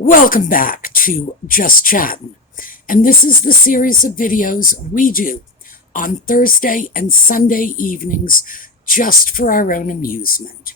Welcome back to Just Chattin', and this is the series of videos we do on Thursday and Sunday evenings just for our own amusement.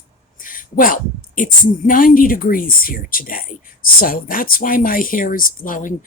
Well, it's 90 degrees here today, so that's why my hair is blowing.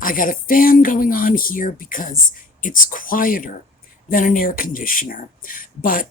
I got a fan going on here because it's quieter than an air conditioner, but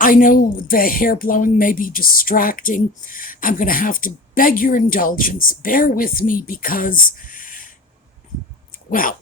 I know the hair blowing may be distracting. I'm going to have to beg your indulgence. Bear with me because, well,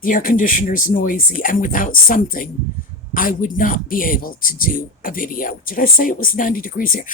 the air conditioner's noisy, and without something, I would not be able to do a video. Did I say it was 90 degrees here?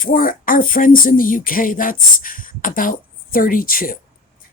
For our friends in the UK, that's about 32.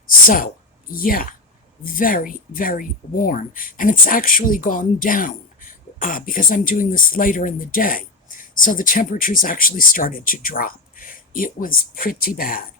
So, yeah, very, very warm. And it's actually gone down because I'm doing this later in the day. So the temperatures actually started to drop. It was pretty bad.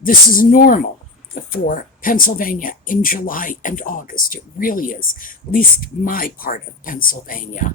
This is normal for Pennsylvania in July and August. It really is, at least my part of Pennsylvania.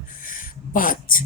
But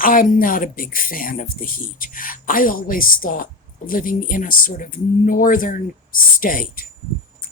I'm not a big fan of the heat. I always thought living in a sort of northern state,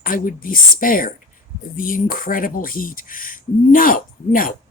I would be spared the incredible heat. No,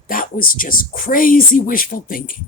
that was just crazy wishful thinking.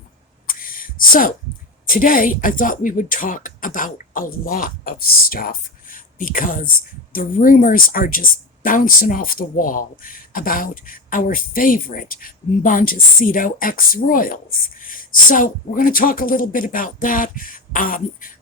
So, today I thought we would talk about a lot of stuff because the rumors are just bouncing off the wall about our favorite Montecito ex-royals. So, we're going to talk a little bit about that,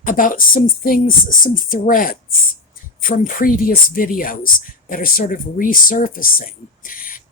about some things, some threads from previous videos that are sort of resurfacing.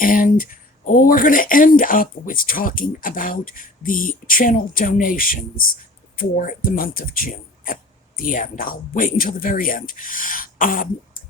And we're going to end up with talking about the channel donations for the month of June at the end. I'll wait until the very end.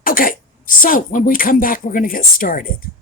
Okay, so when we come back, we're going to get started.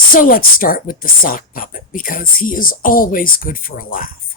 So let's start with the sock puppet, because he is always good for a laugh.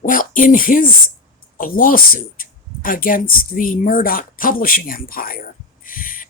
Well, in his lawsuit against the Murdoch publishing empire,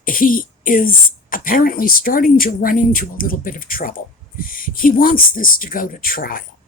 he is apparently starting to run into a little bit of trouble. He wants this to go to trial.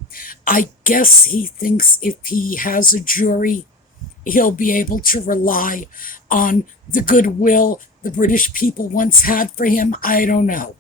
I guess he thinks if he has a jury, he'll be able to rely on the goodwill the British people once had for him. I don't know.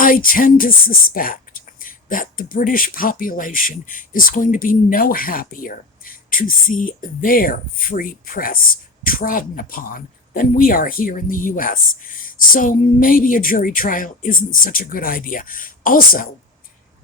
I tend to suspect that the British population is going to be no happier to see their free press trodden upon than we are here in the US. So maybe a jury trial isn't such a good idea. Also,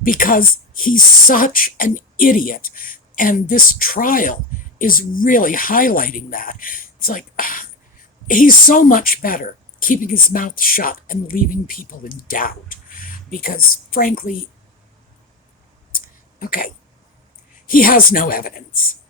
because he's such an idiot, and this trial is really highlighting that. It's like, he's so much better keeping his mouth shut and leaving people in doubt. Because, frankly, okay, he has no evidence.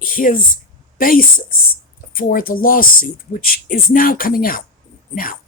His basis for the lawsuit, which is now coming out now,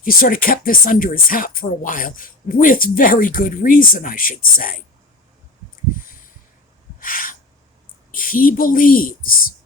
he sort of kept this under his hat for a while, with very good reason, I should say. He believes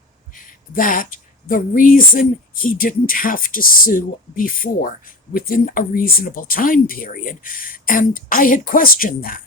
that the reason he didn't have to sue before within a reasonable time period, and I had questioned that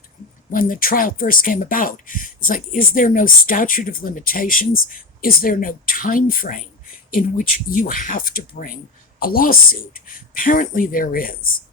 when the trial first came about. It's like, is there no statute of limitations? Is there no time frame in which you have to bring a lawsuit? Apparently there is.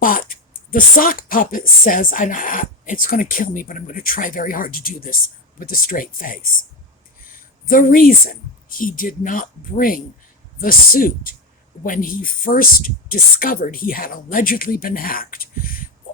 But the sock puppet says, and it's going to kill me, but I'm going to try very hard to do this with a straight face. The reason he did not bring the suit when he first discovered he had allegedly been hacked,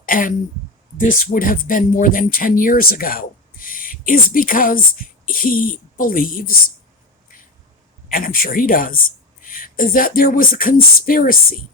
and this would have been more than 10 years ago, is because he believes, and I'm sure he does, that there was a conspiracy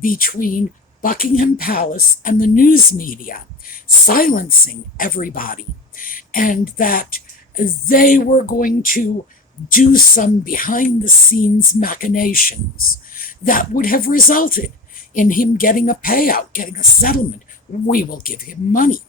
between Buckingham Palace and the news media silencing everybody, and that they were going to do some behind-the-scenes machinations that would have resulted in him getting a payout, getting a settlement. We will give him money.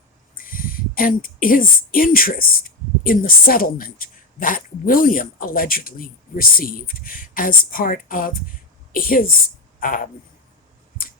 And his interest in the settlement that William allegedly received as part of his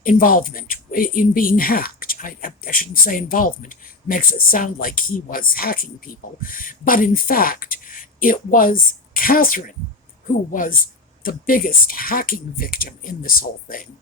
involvement in being hacked. I shouldn't say involvement, makes it sound like he was hacking people. But in fact, it was Catherine who was the biggest hacking victim in this whole thing.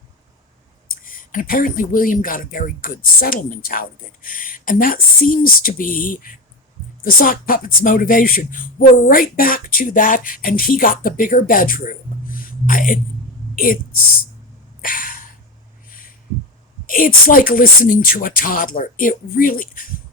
And apparently William got a very good settlement out of it. And that seems to be the sock puppet's motivation. We're right back to that, and he got the bigger bedroom. It's like listening to a toddler. It really,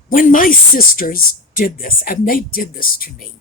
when my sisters did this, and they did this to me,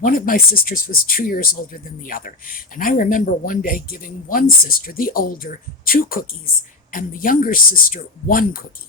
one of my sisters was 2 years older than the other. And I remember one day giving one sister, the older, 2 cookies, and the younger sister 1 cookie.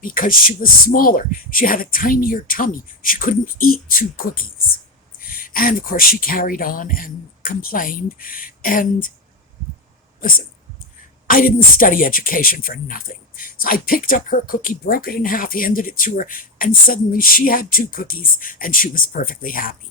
Because she was smaller. She had a tinier tummy. She couldn't eat 2 cookies. And of course she carried on and complained. And listen, I didn't study education for nothing. So I picked up her cookie, broke it in half, handed it to her, and suddenly she had 2 cookies and she was perfectly happy.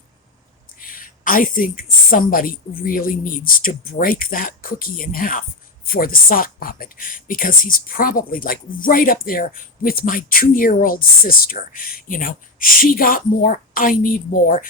I think somebody really needs to break that cookie in half for the sock puppet, because he's probably like right up there with my 2-year-old sister. You know, she got more, I need more.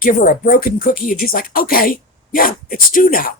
Give her a broken cookie and she's like, okay, yeah, it's 2 now.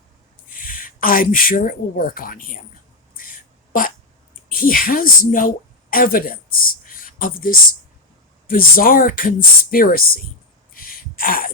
I'm sure it will work on him. But he has no evidence of this bizarre conspiracy.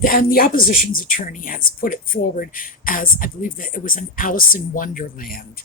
And the opposition's attorney has put it forward as, I believe that it was an Alice in Wonderland,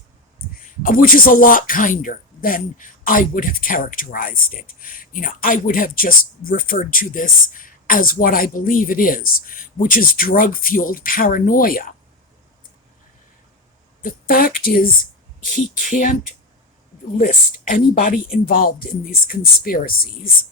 which is a lot kinder than I would have characterized it. You know, I would have just referred to this as what I believe it is, which is drug-fueled paranoia. The fact is, he can't list anybody involved in these conspiracies.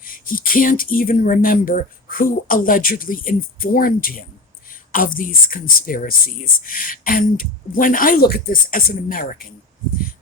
He can't even remember who allegedly informed him of these conspiracies. And when I look at this as an American,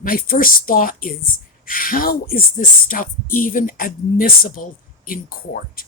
my first thought is, how is this stuff even admissible in court?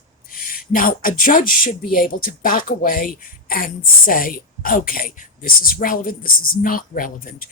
Now, a judge should be able to back away and say, okay, this is relevant, this is not relevant.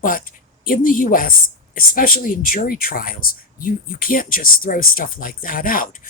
But in the U.S., especially in jury trials, you can't just throw stuff like that out.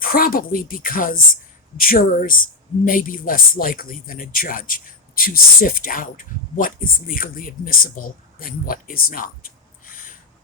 Probably because jurors may be less likely than a judge to sift out what is legally admissible than what is not.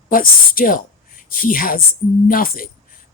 But still, he has nothing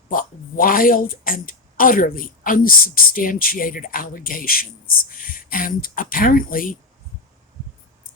but wild and utterly unsubstantiated allegations. And apparently,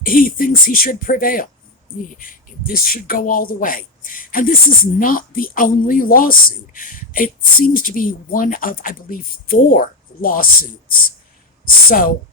he thinks he should prevail. This should go all the way. And this is not the only lawsuit. It seems to be one of, I believe, 4 lawsuits. So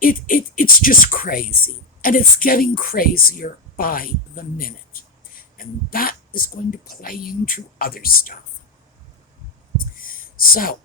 it's just crazy. And it's getting crazier by the minute. And that is going to play into other stuff. So,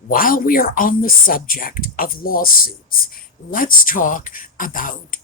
while we are on the subject of lawsuits, let's talk about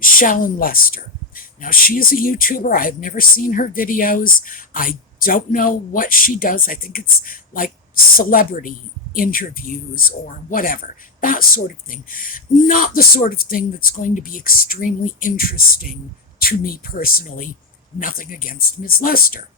Shallon Lester. Now, she is a YouTuber. I've never seen her videos. I don't know what she does. I think it's like celebrity interviews or whatever, that sort of thing. Not the sort of thing that's going to be extremely interesting to me personally. Nothing against Ms. Lester.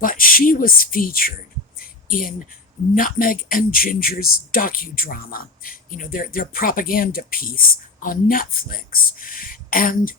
But she was featured in Nutmeg and Ginger's docudrama, you know, their propaganda piece on Netflix. And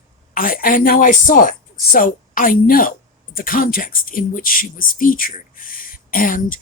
now I saw it, so I know the context in which she was featured. And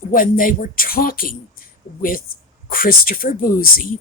when they were talking with Christopher Boozy,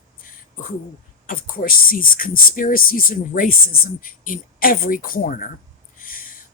who, of course, sees conspiracies and racism in every corner,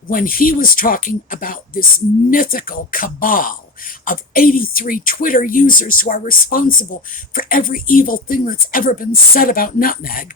when he was talking about this mythical cabal of 83 Twitter users who are responsible for every evil thing that's ever been said about Nutmeg,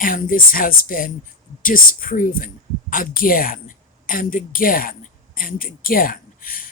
and this has been disproven again and again and again.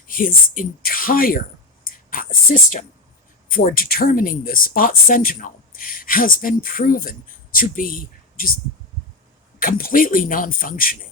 His entire system for determining this, Bot Sentinel, has been proven to be just completely non-functioning.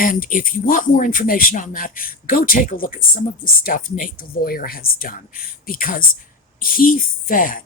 And if you want more information on that, go take a look at some of the stuff Nate the lawyer has done, because he fed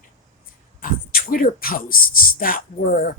Twitter posts that were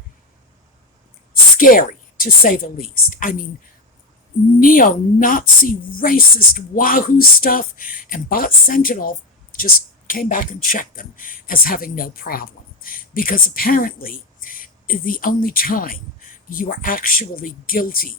scary, to say the least. I mean, neo-Nazi racist wahoo stuff, and Bot Sentinel just came back and checked them as having no problem. Because apparently, the only time you are actually guilty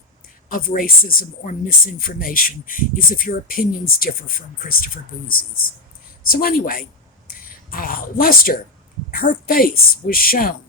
of racism or misinformation is if your opinions differ from Christopher Boozy's. So anyway, Lester, her face was shown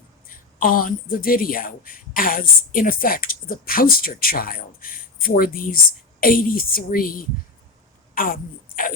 on the video as, in effect, the poster child for these 83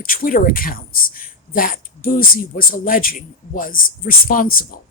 Twitter accounts that Boozy was alleging was responsible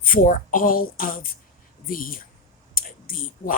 for all of the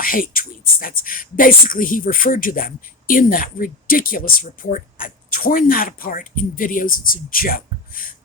hate tweets. That's basically, he referred to them in that ridiculous report. I've torn that apart in videos. It's a joke.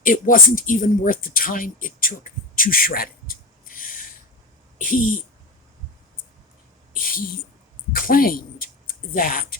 It wasn't even worth the time it took to shred it. He claimed that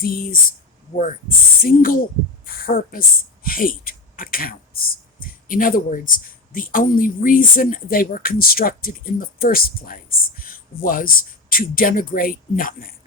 these were single-purpose hate accounts. In other words, the only reason they were constructed in the first place was to denigrate Nutmeg,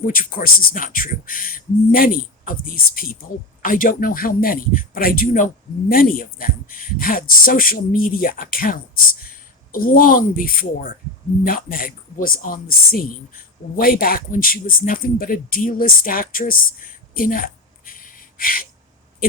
which of course is not true. Many of these people, I don't know how many, but I do know many of them, had social media accounts long before Nutmeg was on the scene, way back when she was nothing but a D-list actress in a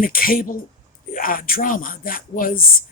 cable drama that was,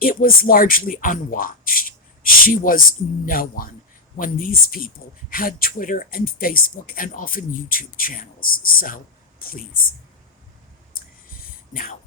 it was largely unwatched. She was no one when these people had Twitter and Facebook and often YouTube channels. So, please. Now,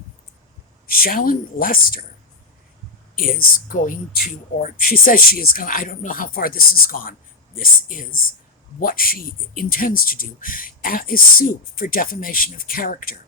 Shallon Lester is going to, or she says she is going, I don't know how far this has gone. This is what she intends to do, is sue for defamation of character.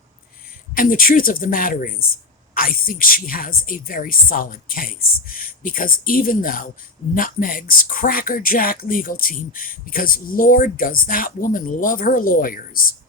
And the truth of the matter is, I think she has a very solid case, because even though Nutmeg's crackerjack legal team, because Lord does that woman love her lawyers,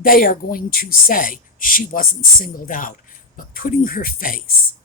they are going to say she wasn't singled out, but putting her face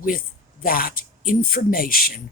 with that information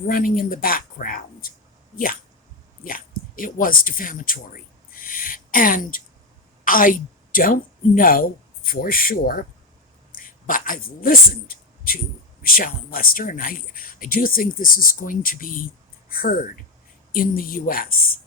running in the background, yeah, it was defamatory. And I don't know for sure, but I've listened to Shallon Lester, and I do think this is going to be heard in the U.S.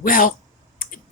Well,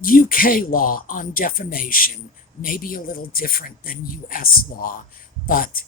UK law on defamation may be a little different than U.S. law, but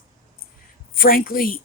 frankly,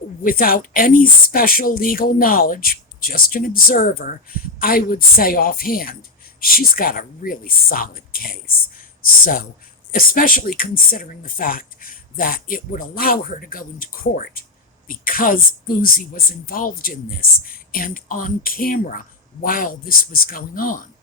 without any special legal knowledge, just an observer, I would say offhand, she's got a really solid case. So, especially considering the fact that it would allow her to go into court because Boozy was involved in this and on camera while this was going on.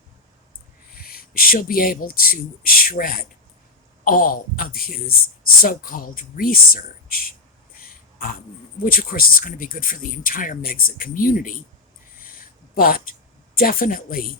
She'll be able to shred all of his so-called research, which of course is going to be good for the entire Megxit community, but definitely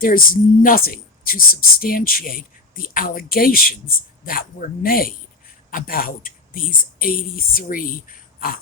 there's nothing to substantiate the allegations that were made about these 83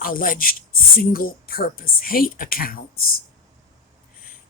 alleged single-purpose hate accounts,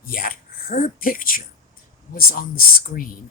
yet her picture was on the screen.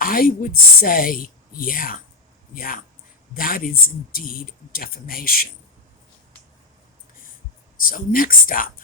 I would say, yeah, that is indeed defamation. So next up,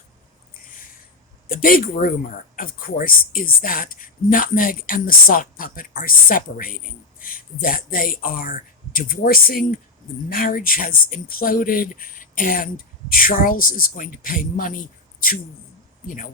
the big rumor, of course, is that Nutmeg and the sock puppet are separating, that they are divorcing, the marriage has imploded, and Charles is going to pay money to,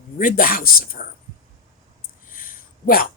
rid the house of her. Well,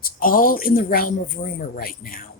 it's all in the realm of rumor right now,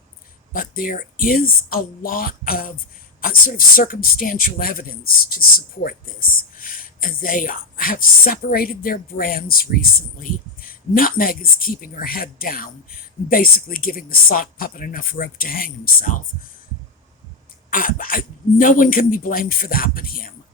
but there is a lot of sort of circumstantial evidence to support this. They have separated their brands recently. Nutmeg is keeping her head down, basically giving the sock puppet enough rope to hang himself. No one can be blamed for that but him.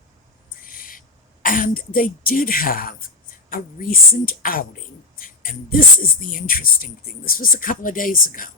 And they did have a recent outing, and this is the interesting thing. This was a couple of days ago,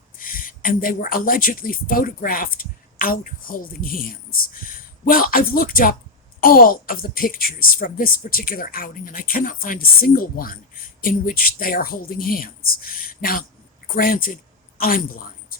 and they were allegedly photographed out holding hands. Well, I've looked up all of the pictures from this particular outing, and I cannot find a single one in which they are holding hands. Now, granted, I'm blind.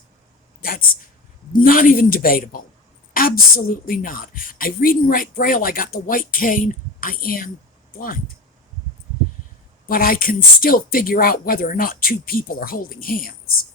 That's not even debatable. Absolutely not. I read and write Braille. I got the white cane. I am blind. But I can still figure out whether or not two people are holding hands.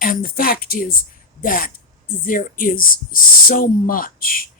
And the fact is that there is so much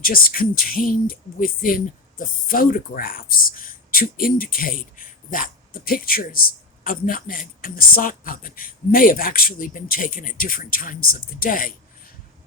just contained within the photographs to indicate that the pictures of Nutmeg and the sock puppet may have actually been taken at different times of the day.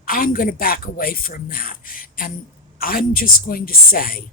I'm going to back away from that, and I'm just going to say,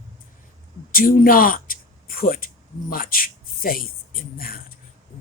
do not put much faith in that.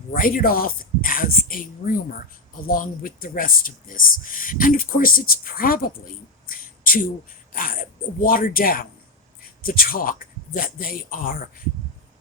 Write it off as a rumor along with the rest of this. And of course, it's probably to water down the talk that they are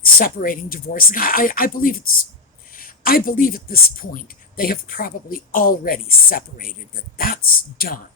separating, divorcing. I believe at this point they have probably already separated, that's done,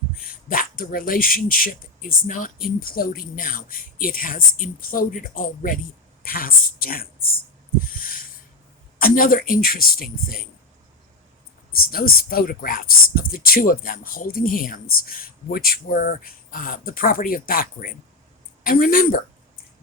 that the relationship is not imploding now. It has imploded already, past tense. Another interesting thing is those photographs of the two of them holding hands, which were the property of Backrid. And remember,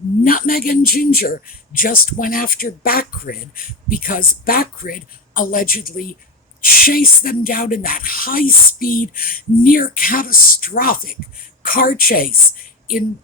Nutmeg and Ginger just went after Backrid because Backrid allegedly chased them down in that high-speed, near-catastrophic car chase in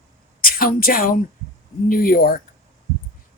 downtown New York.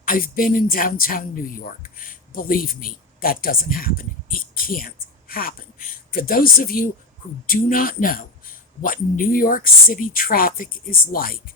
I've been in downtown New York. Believe me, that doesn't happen. It can't happen. For those of you who do not know what New York City traffic is like,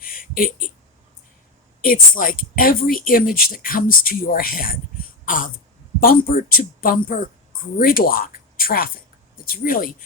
it's like every image that comes to your head of bumper-to-bumper gridlock traffic. It's really,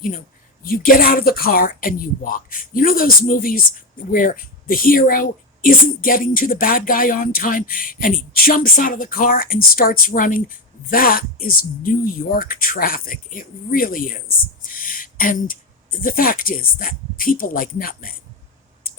you get out of the car and you walk. You know those movies where the hero isn't getting to the bad guy on time and he jumps out of the car and starts running? That is New York traffic. It really is. And the fact is that people like Nutmeg,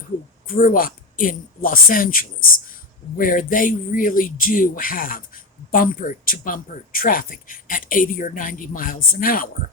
who grew up in Los Angeles, where they really do have bumper-to-bumper traffic at 80 or 90 miles an hour.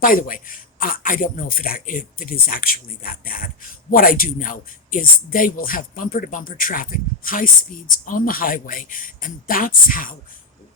By the way, I don't know if it is actually that bad. What I do know is they will have bumper-to-bumper traffic, high speeds on the highway, and that's how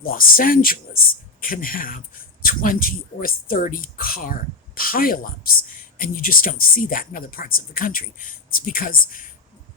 Los Angeles can have 20 or 30 car pileups, and you just don't see that in other parts of the country. It's because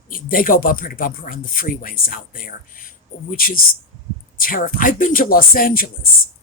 they go bumper to bumper on the freeways out there, which is terrifying. I've been to Los Angeles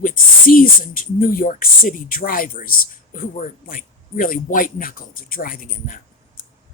with seasoned New York City drivers who were like really white-knuckled driving in that.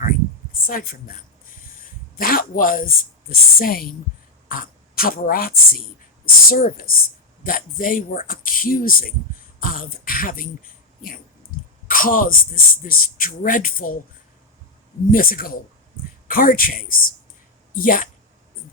All right, aside from that, that was the same paparazzi service that they were accusing of having, caused this dreadful, mythical car chase. Yet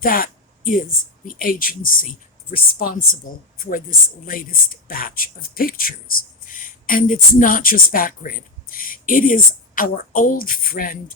that is the agency responsible for this latest batch of pictures. And it's not just Backrid. It is our old friend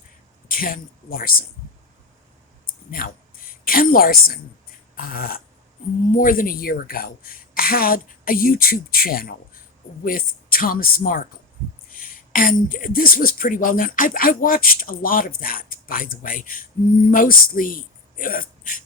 Ken Larson. Now, Ken Larson, more than a year ago, had a YouTube channel with Thomas Markle. And this was pretty well known. I watched a lot of that, by the way, mostly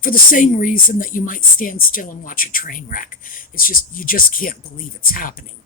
for the same reason that you might stand still and watch a train wreck. It's just, you just can't believe it's happening.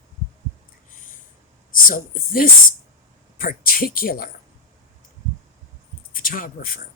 So this particular photographer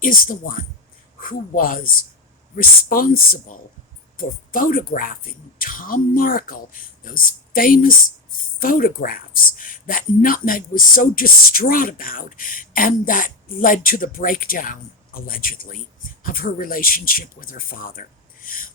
is the one who was responsible for photographing Tom Markle, those famous photographs that Nutmeg was so distraught about and that led to the breakdown, allegedly, of her relationship with her father.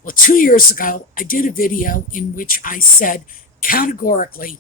Well, 2 years ago, I did a video in which I said categorically,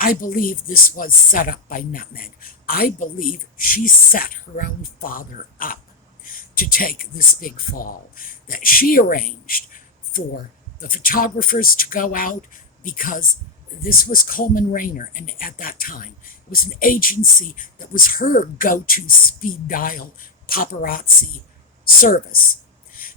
I believe this was set up by Nutmeg. I believe she set her own father up. to take this big fall, that she arranged for the photographers to go out because this was Coleman Rayner, and at that time, it was an agency that was her go-to speed dial paparazzi service.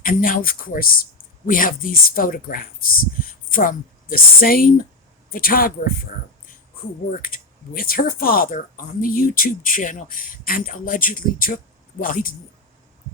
And now, of course, we have these photographs from the same photographer who worked with her father on the YouTube channel and allegedly took, well, he didn't,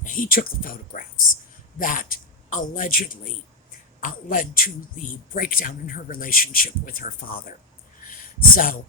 he took the photographs that allegedly led to the breakdown in her relationship with her father. So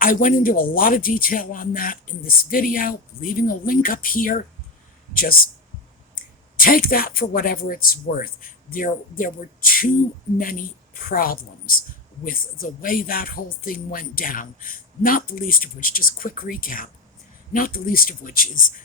I went into a lot of detail on that in this video, leaving a link up here. Just take that for whatever it's worth. There were too many problems with the way that whole thing went down, not the least of which, just quick recap, not the least of which is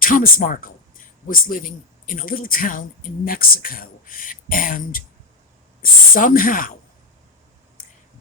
Thomas Markle was living in a little town in Mexico, and somehow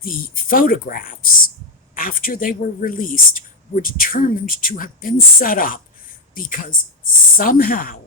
the photographs, after they were released, were determined to have been set up because somehow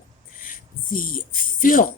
the film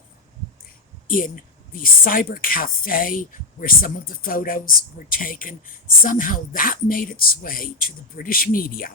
in the cyber cafe where some of the photos were taken, somehow that made its way to the British media.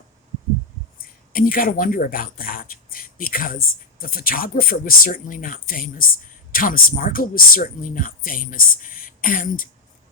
And you got to wonder about that, because the photographer was certainly not famous. Thomas Markle was certainly not famous. And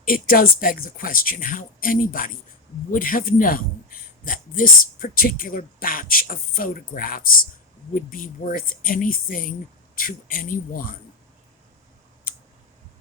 it does beg the question how anybody would have known that this particular batch of photographs would be worth anything to anyone.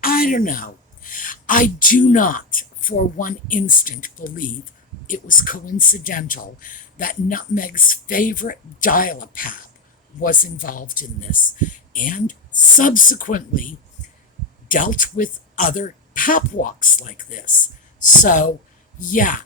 I don't know. I do not for one instant believe it was coincidental that Nutmeg's favorite dial-a-pap was involved in this, and subsequently dealt with other pap walks like this. So, yeah,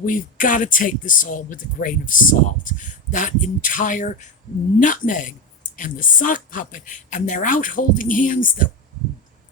we've got to take this all with a grain of salt. That entire Nutmeg and the sock puppet, and they're out holding hands that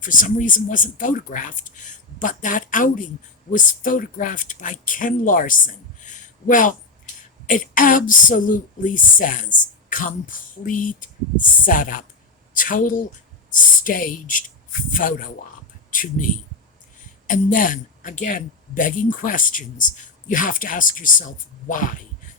for some reason wasn't photographed, but that outing was photographed by Ken Larson. Well, it absolutely says complete setup, total staged photo op to me. And then, again, begging questions, you have to ask yourself why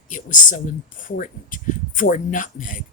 it was so important for Nutmeg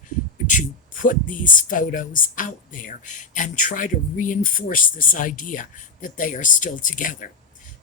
to put these photos out there and try to reinforce this idea that they are still together.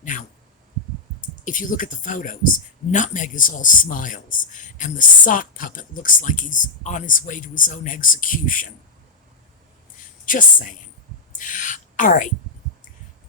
Now, if you look at the photos, Nutmeg is all smiles, and the sock puppet looks like he's on his way to his own execution. Just saying. All right,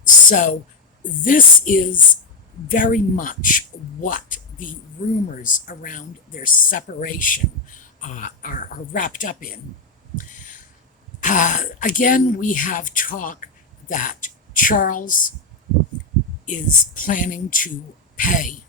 so this is very much what the rumors around their separation are wrapped up in. Again, we have talk that Charles is planning to pay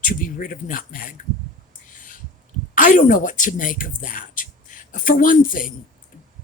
to be rid of Nutmeg. I don't know what to make of that. For one thing,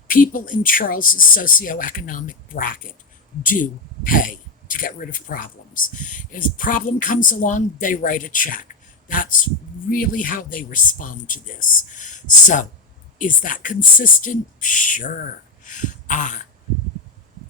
people in Charles's socioeconomic bracket do pay to get rid of problems. If a problem comes along, they write a check. That's really how they respond to this. So, is that consistent? Sure.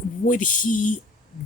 Would he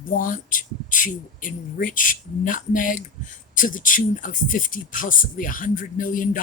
want to enrich Nutmeg to the tune of 50, possibly $100 million?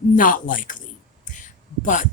Not likely. But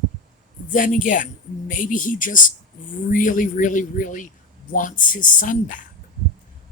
then again, maybe he just really, really, really wants his son back.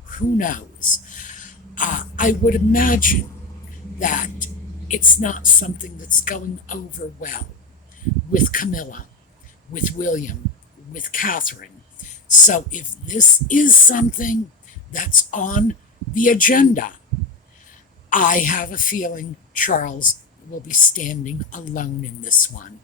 Who knows? I would imagine that it's not something that's going over well with Camilla, with William, with Catherine. So if this is something that's on the agenda, I have a feeling Charles will be standing alone in this one.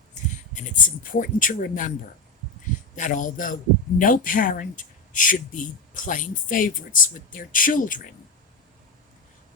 And it's important to remember that although no parent should be playing favorites with their children,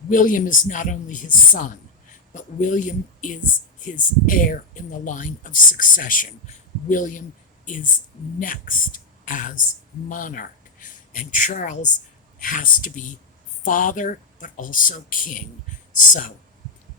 William is not only his son, but William is his heir in the line of succession. William is next as monarch, and Charles has to be father but also king. So,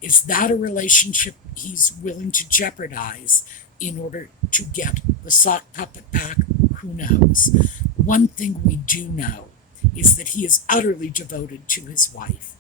is that a relationship he's willing to jeopardize in order to get the sock puppet back? Who knows? One thing we do know is that he is utterly devoted to his wife,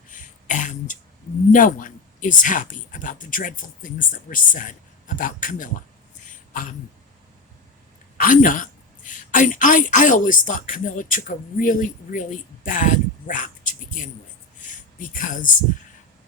and no one is happy about the dreadful things that were said about Camilla. Um, I'm not. I always thought Camilla took a really, really bad rap to begin with, because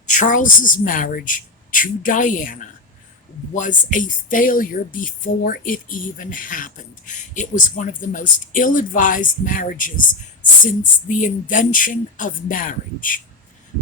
Charles's marriage to Diana was a failure before it even happened. It was one of the most ill-advised marriages since the invention of marriage.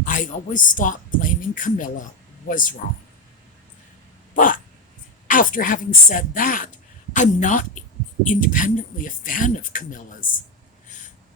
I always thought blaming Camilla was wrong. But after having said that, I'm not independently a fan of Camilla's.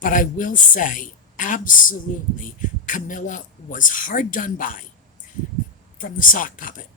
But I will say, absolutely, Camilla was hard done by from the sock puppet.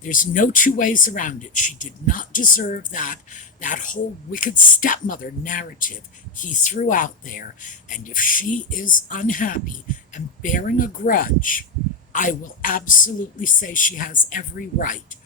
There's no two ways around it. She did not deserve that whole wicked stepmother narrative he threw out there. And if she is unhappy and bearing a grudge, I will absolutely say she has every right.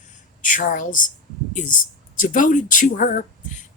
Charles is devoted to her,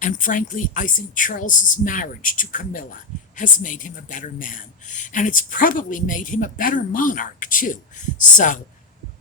and frankly, I think Charles's marriage to Camilla has made him a better man. And it's probably made him a better monarch, too. So,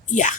yeah,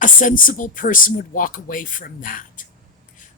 a sensible person would walk away from that.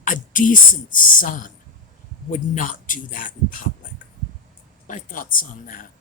A decent son would not do that in public. My thoughts on that.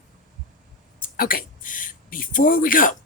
Okay, before we go,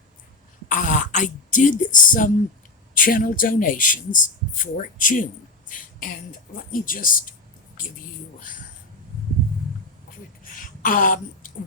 I did some channel donations for June. And let me just give you a quick.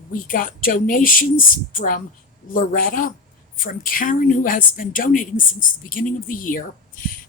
We got donations from Loretta, from Karen, who has been donating since the beginning of the year,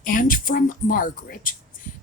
and from Margaret.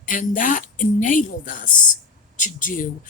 And that enabled us to do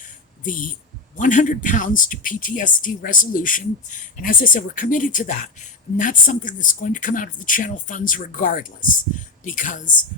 the 100 pounds to PTSD resolution. And as I said, we're committed to that. And that's something that's going to come out of the channel funds regardless, because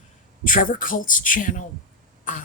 Trevor Colt's channel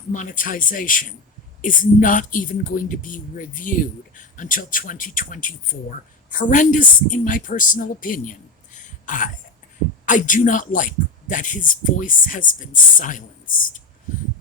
monetization is not even going to be reviewed until 2024. Horrendous, in my personal opinion. I do not like that his voice has been silenced,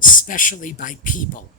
especially by people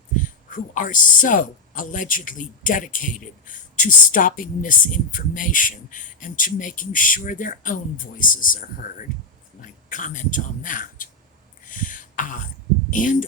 who are so allegedly dedicated to stopping misinformation and to making sure their own voices are heard. I comment on that. And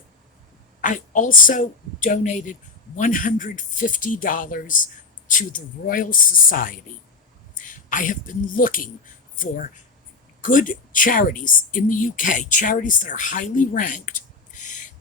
I also donated $150 to the Royal Society. I have been looking for good charities in the UK, charities that are highly ranked,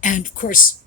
and of course,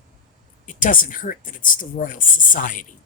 it doesn't hurt that it's the Royal Society.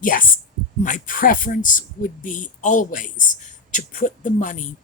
Yes, my preference would be always to put the money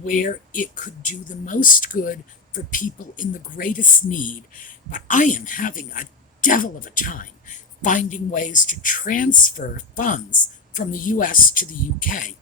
where it could do the most good for people in the greatest need, but I am having a devil of a time finding ways to transfer funds from the US to the UK.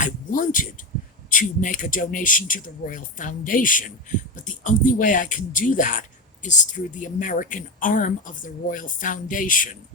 I wanted to make a donation to the Royal Foundation, but the only way I can do that is through the American arm of the Royal Foundation.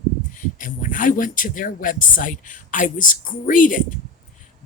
And when I went to their website, I was greeted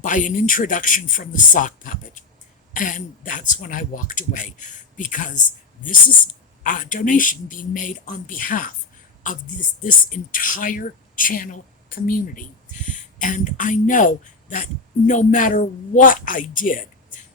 by an introduction from the sock puppet. And that's when I walked away, because this is a donation being made on behalf of this entire channel community. And I know that no matter what I did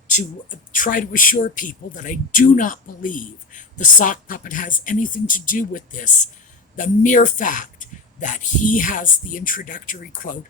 to try to assure people that I do not believe the sock puppet has anything to do with this, the mere fact that he has the introductory quote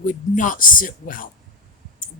would not sit well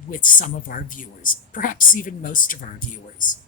with some of our viewers, perhaps even most of our viewers.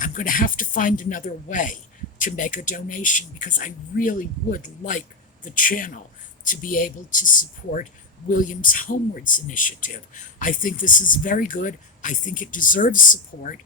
I'm going to have to find another way to make a donation, because I really would like the channel to be able to support William's Homewards initiative. I think this is very good. I think it deserves support,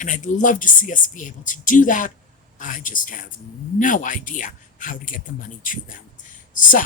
and I'd love to see us be able to do that. I just have no idea how to get the money to them. So,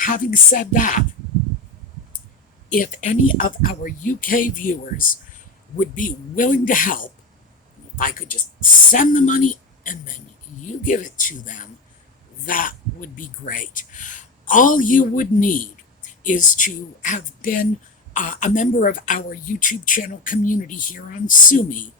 having said that, if any of our UK viewers would be willing to help, if I could just send the money and then you give it to them, that would be great. All you would need is to have been a member of our YouTube channel community here on Sumi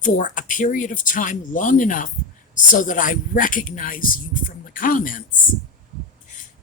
for a period of time long enough so that I recognize you from the comments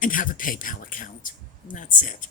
and have a PayPal account. And that's it.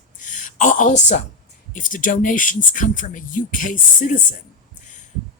Also, if the donations come from a UK citizen,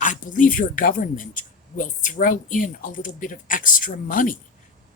I believe your government will throw in a little bit of extra money.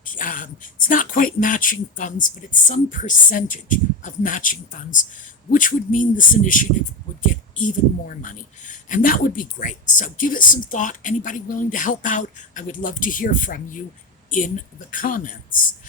It's not quite matching funds, but it's some percentage of matching funds, which would mean this initiative would get even more money. And that would be great. So give it some thought. Anybody willing to help out, I would love to hear from you in the comments.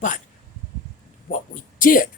But what we did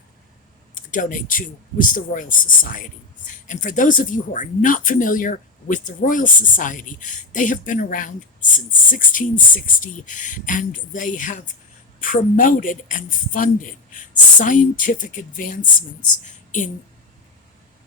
donate to was the Royal Society. And for those of you who are not familiar with the Royal Society, they have been around since 1660, and they have promoted and funded scientific advancements in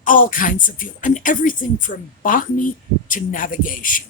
all kinds of fields, and everything from botany to navigation.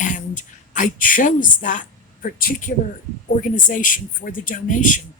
And I chose that particular organization for the donation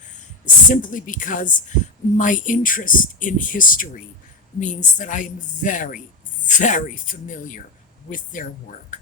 simply because my interest in history means that I am very, very familiar with their work.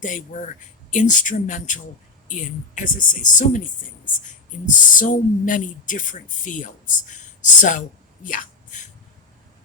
They were instrumental in, as I say, so many things, in so many different fields. So, yeah,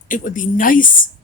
it would be nice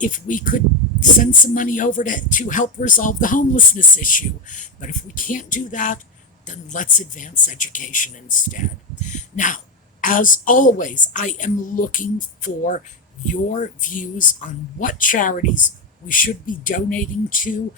if we could send some money over to help resolve the homelessness issue. But if we can't do that, then let's advance education instead. Now, as always, I am looking for your views on what charities we should be donating to.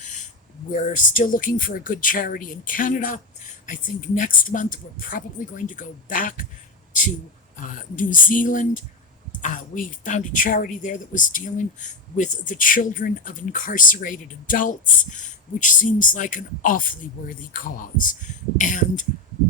We're still looking for a good charity in Canada. I think next month we're probably going to go back to New Zealand. We found a charity there that was dealing with the children of incarcerated adults, which seems like an awfully worthy cause. And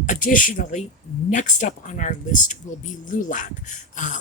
additionally, next up on our list will be LULAC,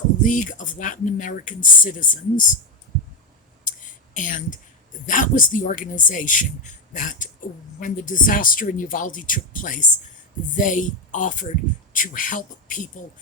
League of Latin American Citizens. And that was the organization that, when the disaster in Uvalde took place, they offered to help people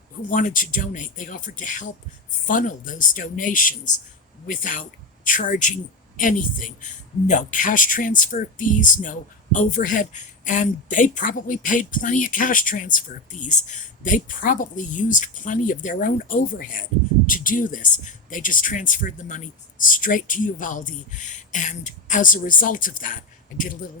who wanted to donate. They offered to help funnel those donations without charging anything. No cash transfer fees, no overhead, and they probably paid plenty of cash transfer fees. They probably used plenty of their own overhead to do this. They just transferred the money straight to Uvalde, and as a result of that, I did a little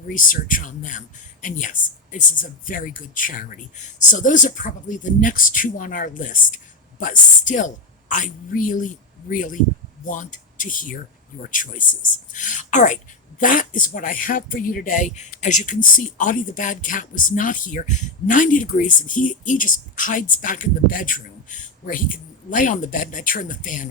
research on them, and yes, this is a very good charity. So those are probably the next two on our list, but still, I really, really want to hear your choices. All right, that is what I have for you today. As you can see, Audie the bad cat was not here. 90 degrees, and he just hides back in the bedroom where he can lay on the bed, and I turn the fan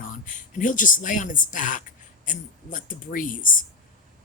on, and he'll just lay on his back and let the breeze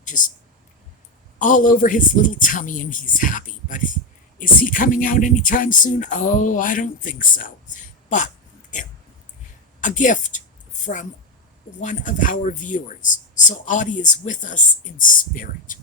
just all over his little tummy, and he's happy. But is he coming out anytime soon? Oh, I don't think so. But a gift from one of our viewers. So Audie is with us in spirit.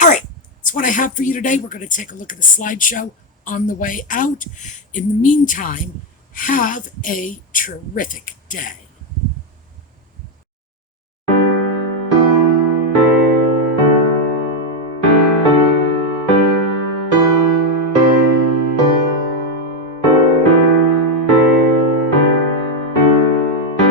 All right, that's what I have for you today. We're going to take a look at the slideshow on the way out. In the meantime, have a terrific day.